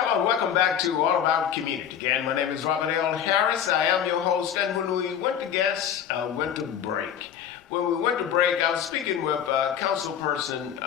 Hello and welcome back to All About Community. Again, my name is Robert L. Harris. I am your host, and when we went to break. When we went to break, I was speaking with Councilperson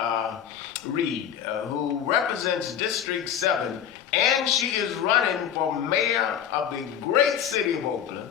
Reid, who represents District 7, and she is running for mayor of the great city of Oakland.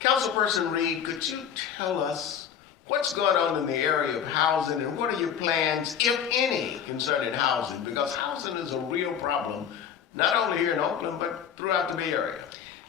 Councilperson Reid, could you tell us what's going on in the area of housing, and what are your plans, if any, concerning housing? Because housing is a real problem, not only here in Oakland, but throughout the Bay Area.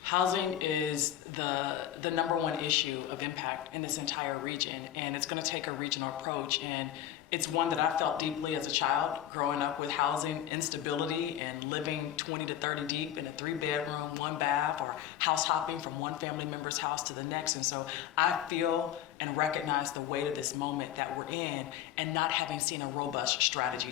Housing is the number one issue of impact in this entire region, and it's going to take a regional approach. And it's one that I felt deeply as a child, growing up with housing instability and living 20 to 30 deep in a 3-bedroom, 1-bath, or house hopping from one family member's house to the next. And so I feel and recognize the weight of this moment that we're in, and not having seen a robust strategy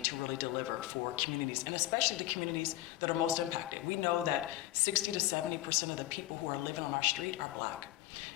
to really deliver for communities, and especially the communities that are most impacted. We know that 60 to 70% of the people who are living on our street are Black,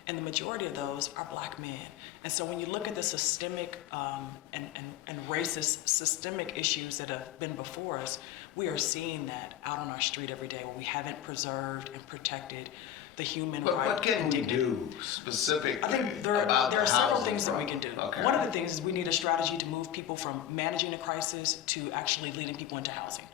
and the majority of those are Black men. And so when you look at the systemic and racist systemic issues that have been before us, we are seeing that out on our street every day, where we haven't preserved and protected the human right. But what can we do specifically? I think there are several things that we can do. Okay. One of the things is we need a strategy to move people from managing a crisis to actually leading people into housing.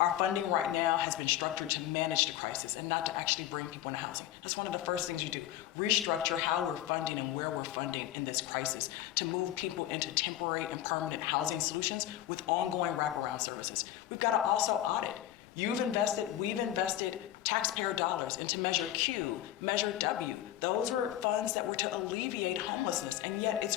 Our funding right now has been structured to manage the crisis and not to actually bring people into housing. That's one of the first things you do. Restructure how we're funding and where we're funding in this crisis to move people into temporary and permanent housing solutions with ongoing wraparound services. We've got to also audit. You've invested, we've invested taxpayer dollars into Measure Q, Measure W. Those were funds that were to alleviate homelessness, and yet it's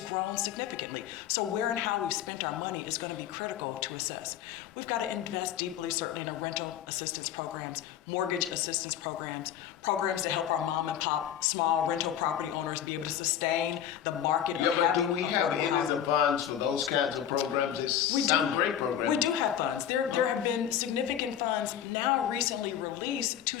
grown significantly. So where and how we've spent our money is going to be critical to assess. We've got to invest deeply, certainly, in rental assistance programs, mortgage assistance programs, programs to help our mom and pop small rental property owners be able to sustain the market of having do we have any of the funds for those kinds of programs? They sound great programs. We do have funds. There have been significant funds now recently released to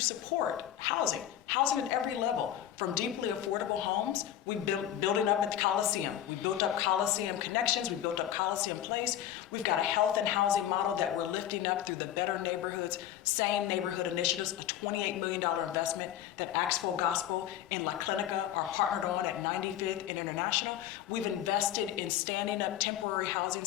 support housing at every level, from deeply affordable homes. We building up at the Coliseum. We built up Coliseum Connections. We built up Coliseum Place. We've got a health and housing model that we're lifting up through the Better Neighborhoods, Same Neighborhood Initiatives, a $28 million investment that Acts Full Gospel and La Clinica are partnered on at 95th and International. We've invested in standing up temporary housing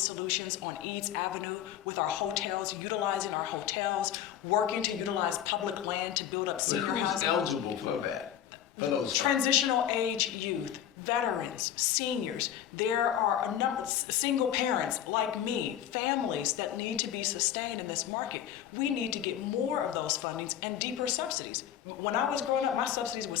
solutions on Eads Avenue with our hotels, utilizing our hotels, working to utilize public land to build up senior housing. Who's eligible for that? For those transitional age youth, veterans, seniors. There are a number of single parents like me, families that need to be sustained in this market. We need to get more of those fundings and deeper subsidies. When I was growing up, my subsidies was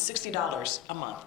$60 a month.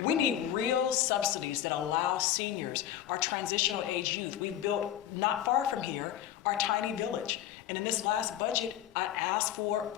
We need real subsidies that allow seniors, our transitional age youth. We've built, not far from here, our tiny village. And in this last budget, I asked for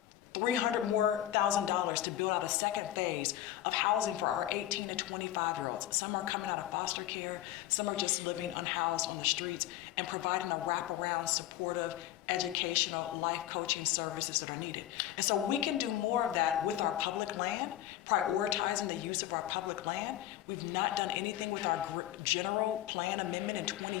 $300,000 more to build out a second phase of housing for our 18 to 25-year-olds. Some are coming out of foster care, some are just living unhoused on the streets, and providing a wraparound, supportive, educational, life coaching services that are needed. And so we can do more of that with our public land, prioritizing the use of our public land. We've not done anything with our general plan amendment in 20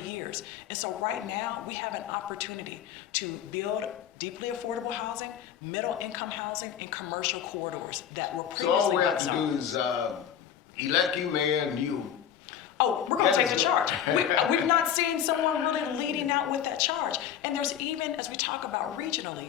years. And so right now, we have an opportunity to build deeply affordable housing, middle income housing, and commercial corridors that were previously. So all we have to do is elect you mayor and you. Oh, we're going to take the charge. We've not seen someone really leading out with that charge. And there's even, as we talk about regionally,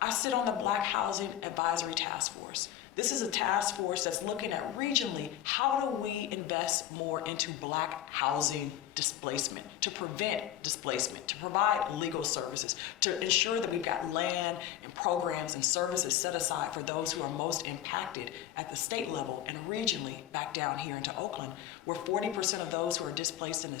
I sit on the Black Housing Advisory Task Force. This is a task force that's looking at regionally, how do we invest more into Black housing displacement, to prevent displacement, to provide legal services, to ensure that we've got land and programs and services set aside for those who are most impacted at the state level and regionally back down here into Oakland, where 40% of those who are displaced in the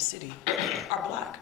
city are Black.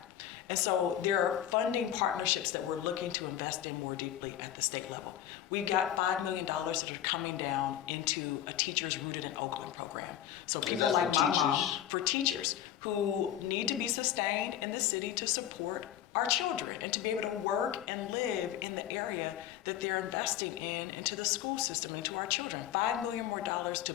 And so there are funding partnerships that we're looking to invest in more deeply at the state level. We've got $5 million that are coming down into a Teachers Rooted in Oakland program. So people like my mom, for teachers who need to be sustained in the city to support our children and to be able to work and live in the area that they're investing in, into the school system, into our children. $5 million more to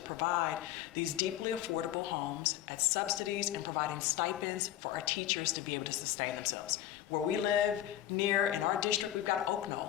provide these deeply affordable homes at subsidies and providing stipends for our teachers to be able to sustain themselves. Where we live near, in our district, we've got Oakland.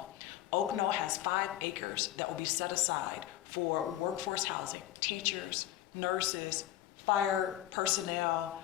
Oakland has 5 acres that will be set aside for workforce housing, teachers, nurses, fire personnel,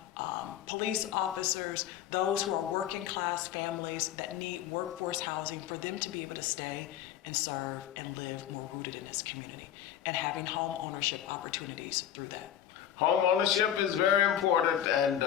police officers, those who are working class families that need workforce housing for them to be able to stay and serve and live more rooted in this community, and having home ownership opportunities through that. Home ownership is very important, and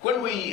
when we're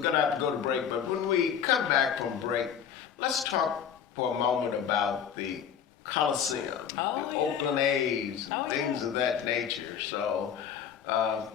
gonna have to go to break, but when we come back from break, let's talk for a moment about the Coliseum, Oh, the yeah. Oakland A's, Oh, things yeah. of that nature. So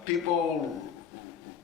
people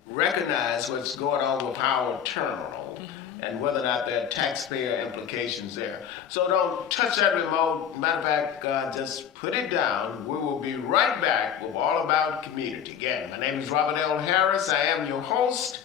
recognize what's going on with Howard Terminal and whether or not there are taxpayer implications there. So don't touch that remote. Matter of fact, just put it down. We will be right back with All About Community. Again, my name is Robert L. Harris. I am your host.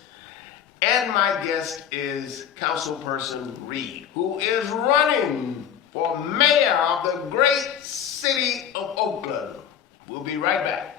And my guest is Councilperson Reid, who is running for mayor of the great city of Oakland. We'll be right back.